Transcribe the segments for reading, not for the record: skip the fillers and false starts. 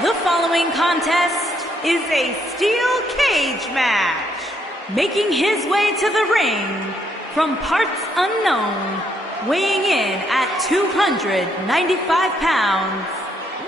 The following contest is a steel cage match. Making his way to the ring from parts unknown, weighing in at 295 pounds,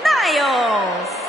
NAILZ.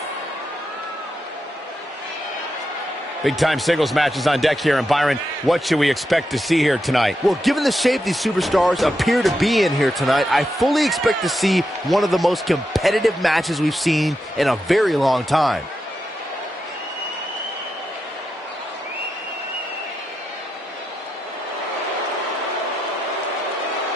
Big-time singles matches on deck here, and Byron, what should we expect to see here tonight? Well, given the shape these superstars appear to be in here tonight, I fully expect to see one of the most competitive matches we've seen in a very long time.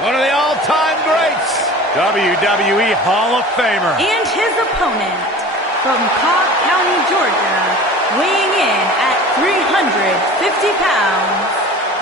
One of the all-time greats, WWE Hall of Famer. And his opponent, from Cobb County, Georgia, weighing in at 350 pounds,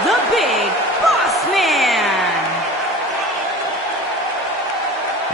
the Big Boss Man.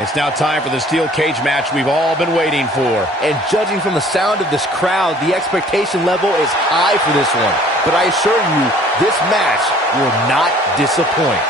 It's now time for the steel cage match we've all been waiting for. And judging from the sound of this crowd, the expectation level is high for this one. But I assure you, this match will not disappoint.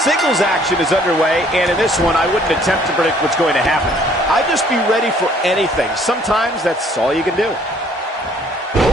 Singles action is underway, and in this one, I wouldn't attempt to predict what's going to happen. I'd just be ready for anything. Sometimes that's all you can do.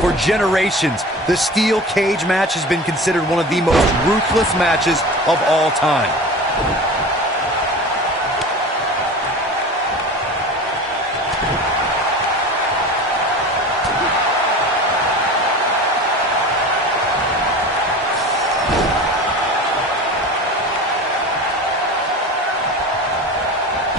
For generations, the steel cage match has been considered one of the most ruthless matches of all time.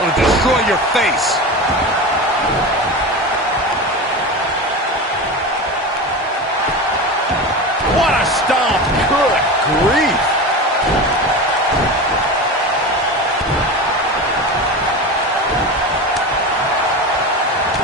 It'll destroy your face. What a stomp. Good grief.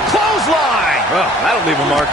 Clothesline. Oh, that'll leave a mark.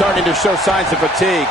Starting to show signs of fatigue.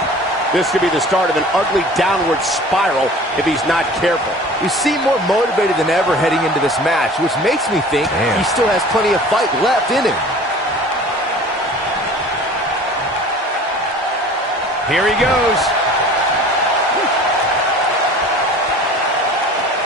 This could be the start of an ugly downward spiral if he's not careful. You seem more motivated than ever heading into this match, which makes me think he still has plenty of fight left in him. Here he goes.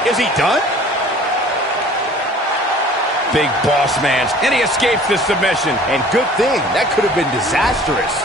Is he done? Big Boss Man, and he escapes the submission. And good thing, that could have been disastrous.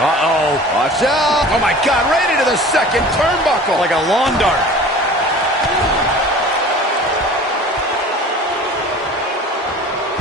Uh-oh. Watch out. Oh, my God, right into the second turnbuckle. Like a lawn dart.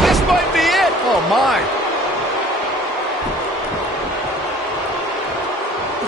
This might be it. Oh, my.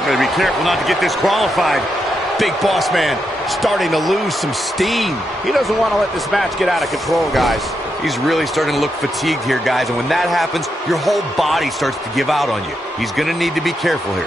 Gotta be careful not to get disqualified. Big Boss Man starting to lose some steam. He doesn't want to let this match get out of control, guys. He's really starting to look fatigued here, guys, and when that happens, your whole body starts to give out on you. He's going to need to be careful here.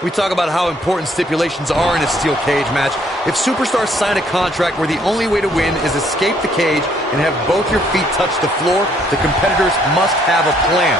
We talk about how important stipulations are in a steel cage match. If superstars sign a contract where the only way to win is escape the cage and have both your feet touch the floor, the competitors must have a plan.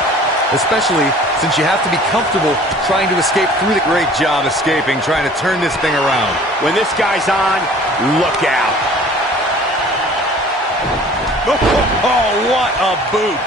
Especially since you have to be comfortable trying to escape through the... Great job escaping, trying to turn this thing around. When this guy's on, look out. Oh, what a boot.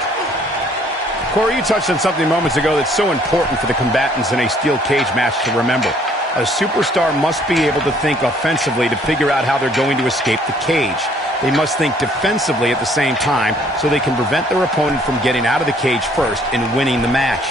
Corey, you touched on something moments ago that's so important for the combatants in a steel cage match to remember. A superstar must be able to think offensively to figure out how they're going to escape the cage. They must think defensively at the same time so they can prevent their opponent from getting out of the cage first and winning the match.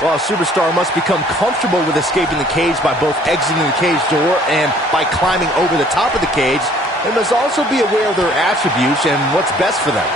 Well, a superstar must become comfortable with escaping the cage by both exiting the cage door and by climbing over the top of the cage. They must also be aware of their attributes and what's best for them.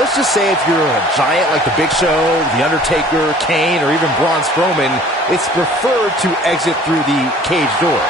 Let's just say if you're a giant like The Big Show, The Undertaker, Kane, or even Braun Strowman, it's preferred to exit through the cage door.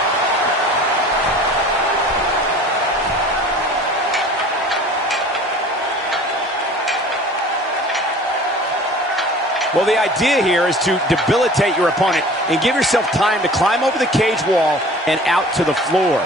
Well, the idea here is to debilitate your opponent and give yourself time to climb over the cage wall and out to the floor.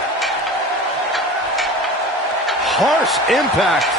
Harsh impact.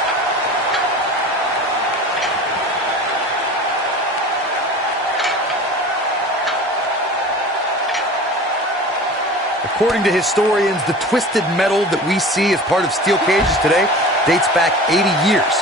According to historians, the twisted metal that we see as part of steel cages today dates back 80 years.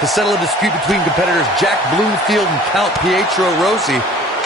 To settle a dispute between competitors Jack Bloomfield and Count Pietro Rossi,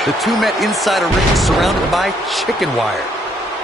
the two met inside a ring surrounded by chicken wire.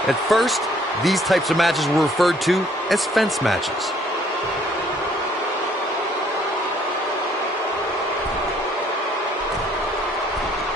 At first, these types of matches were referred to as fence matches.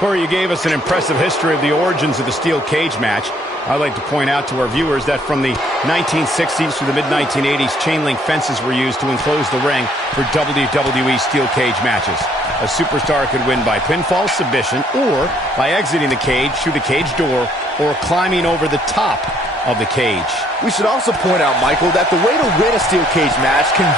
Corey, you gave us an impressive history of the origins of the steel cage match. I'd like to point out to our viewers that from the 1960s to the mid-1980s, chain link fences were used to enclose the ring for WWE steel cage matches. A superstar could win by pinfall, submission, or by exiting the cage through the cage door or climbing over the top of the cage. We should also point out, Michael, that the way to win a steel cage match can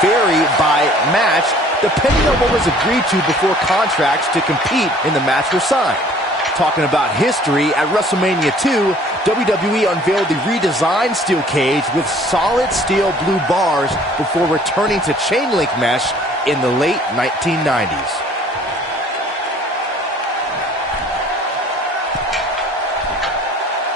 vary by match depending on what was agreed to before contracts to compete in the match were signed. Talking about history, at WrestleMania 2, WWE unveiled the redesigned steel cage with solid steel blue bars before returning to chain link mesh in the late 1990s.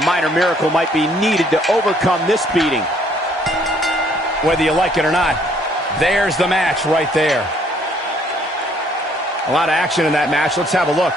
A minor miracle might be needed to overcome this beating. Whether you like it or not, there's the match right there. A lot of action in that match. Let's have a look.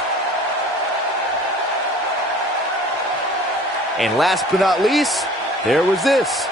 And last but not least, there was this.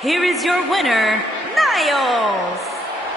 Here is your winner, NAILZ.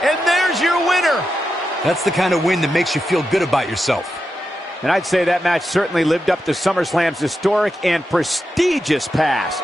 And there's your winner. That's the kind of win that makes you feel good about yourself. And I'd say that match certainly lived up to SummerSlam's historic and prestigious past.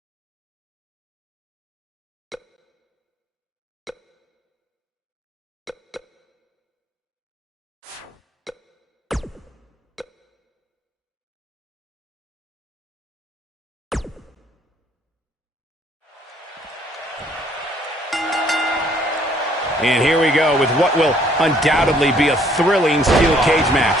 And here we go with what will undoubtedly be a thrilling steel cage match.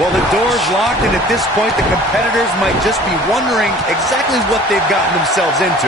Well, the door's locked, and at this point, the competitors might just be wondering exactly what they've gotten themselves into.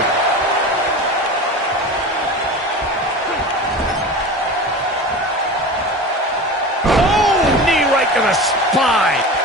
Oh, knee right to the spine.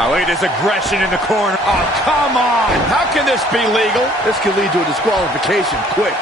Oh, look at this aggression in the corner. Oh, come on. How can this be legal? This could lead to a disqualification quick.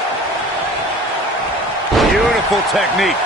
Beautiful technique.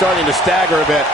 Starting to stagger a bit.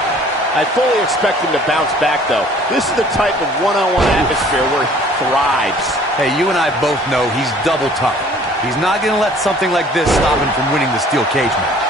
I fully expect him to bounce back, though. This is the type of one-on-one atmosphere where he thrives. Hey, you and I both know he's double tough. He's not going to let something like this stop him from winning the steel cage match.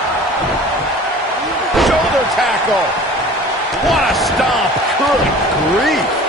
Shoulder tackle. What a stomp. Good grief.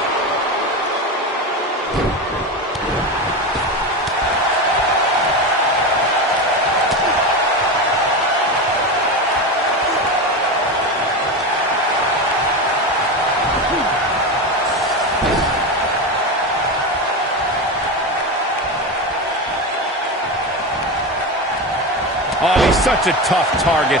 Oh, he's such a tough target.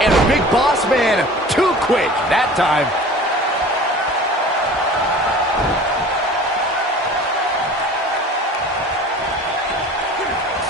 And a big boss man, too quick that time.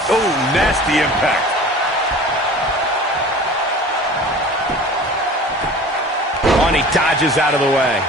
Oh, nasty impact. Oh, and he dodges out of the way.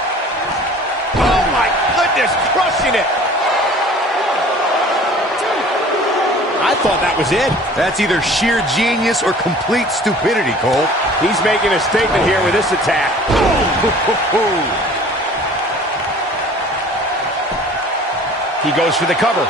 Oh, my goodness, crushing it. I thought that was it. That's either sheer genius or complete stupidity, Cole. He's making a statement here with this attack. He goes for the cover.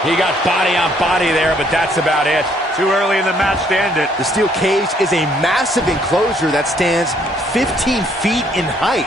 He got body on body there, but that's about it. Too early in the match to end it. The steel cage is a massive enclosure that stands 15 feet in height.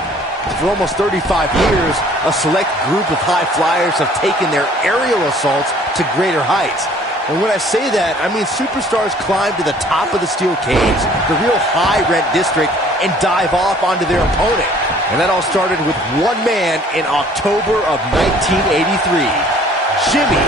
For almost 35 years, a select group of high flyers have taken their aerial assaults to greater heights. And when I say that, I mean superstars climb to the top of the steel cage, the real high-rent district, and dive off onto their opponent. And that all started with one man in October of 1983, Jimmy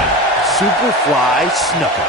Superfly Snuka.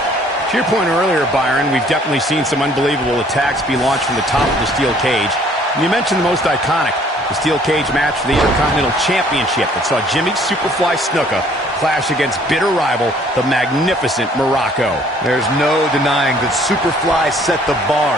To your point earlier, Byron, we've definitely seen some unbelievable attacks be launched from the top of the steel cage. And you mentioned the most iconic, the steel cage match for the Intercontinental Championship that saw Jimmy Superfly Snuka clash against bitter rival, the magnificent Morocco. There's no denying that Superfly set the bar.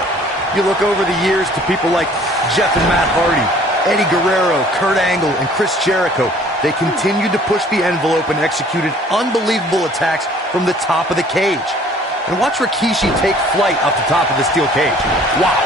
You look over the years to people like Jeff and Matt Hardy, Eddie Guerrero, Kurt Angle, and Chris Jericho. They continued to push the envelope and executed unbelievable attacks from the top of the cage. And watch Rikishi take flight off the top of the steel cage. Wow.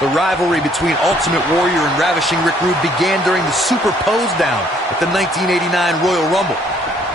The rivalry between Ultimate Warrior and Ravishing Rick Rude began during the Super Pose Down at the 1989 Royal Rumble.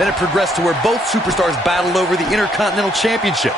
Then it progressed to where both superstars battled over the Intercontinental Championship.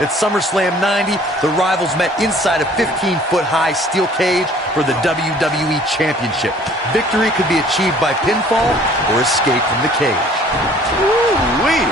At SummerSlam 90, the rivals met inside a 15-foot-high steel cage for the WWE Championship. Victory could be achieved by pinfall or escape from the cage. Woo-wee!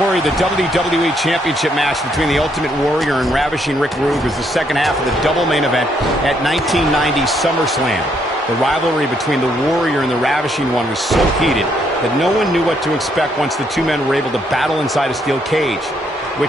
Corey, the WWE Championship match between the Ultimate Warrior and Ravishing Rick Rude was the second half of the double main event at 1990 SummerSlam. The rivalry between the Warrior and the Ravishing One was so heated that no one knew what to expect once the two men were able to battle inside a steel cage.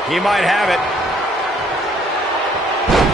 He might have it.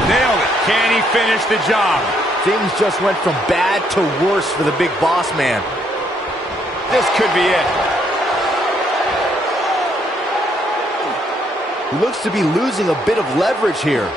Nailed it. Can he finish the job? Things just went from bad to worse for the big boss man. This could be it. He looks to be losing a bit of leverage here.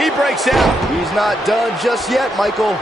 He breaks out. He's not done just yet, Michael.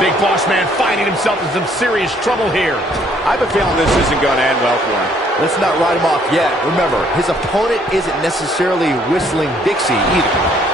Big boss man finding himself in some serious trouble here. I have a feeling this isn't going to end well for him. Let's not write him off yet. Remember, his opponent isn't necessarily whistling Dixie either.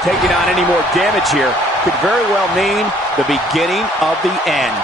Taking on any more damage here could very well mean the beginning of the end.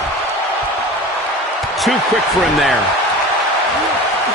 Too quick for him there.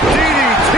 DDT!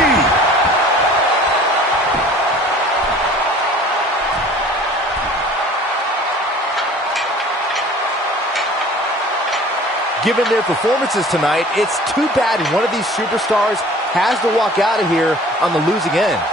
Given their performances tonight, it's too bad one of these superstars has to walk out of here on the losing end.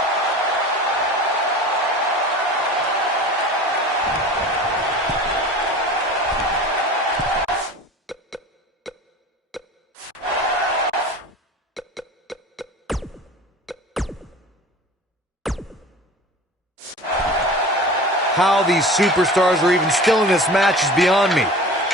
How these superstars are even still in this match is beyond me.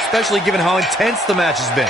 especially given how intense the match has been.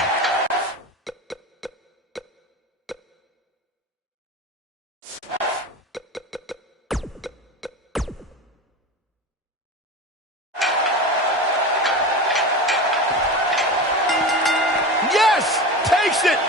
Yes! Takes it!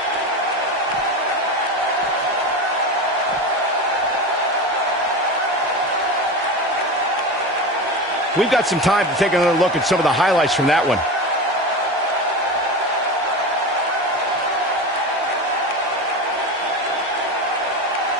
We've got some time to take another look at some of the highlights from that one.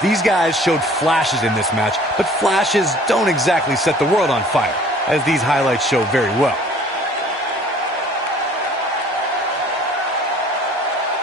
These guys showed flashes in this match, but flashes don't exactly set the world on fire, as these highlights show very well.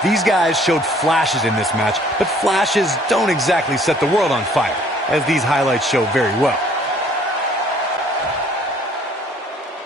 These guys showed flashes in this match, but flashes don't exactly set the world on fire, as these highlights show very well.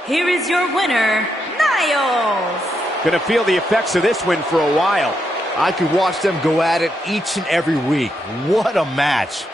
Here is your winner, NAILZ. Gonna feel the effects of this win for a while. I could watch them go at it each and every week. What a match.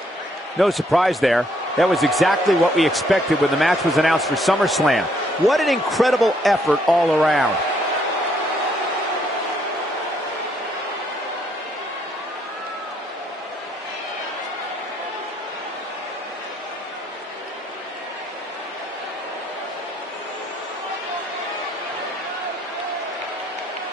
No surprise there. That was exactly what we expected when the match was announced for SummerSlam. What an incredible effort all around.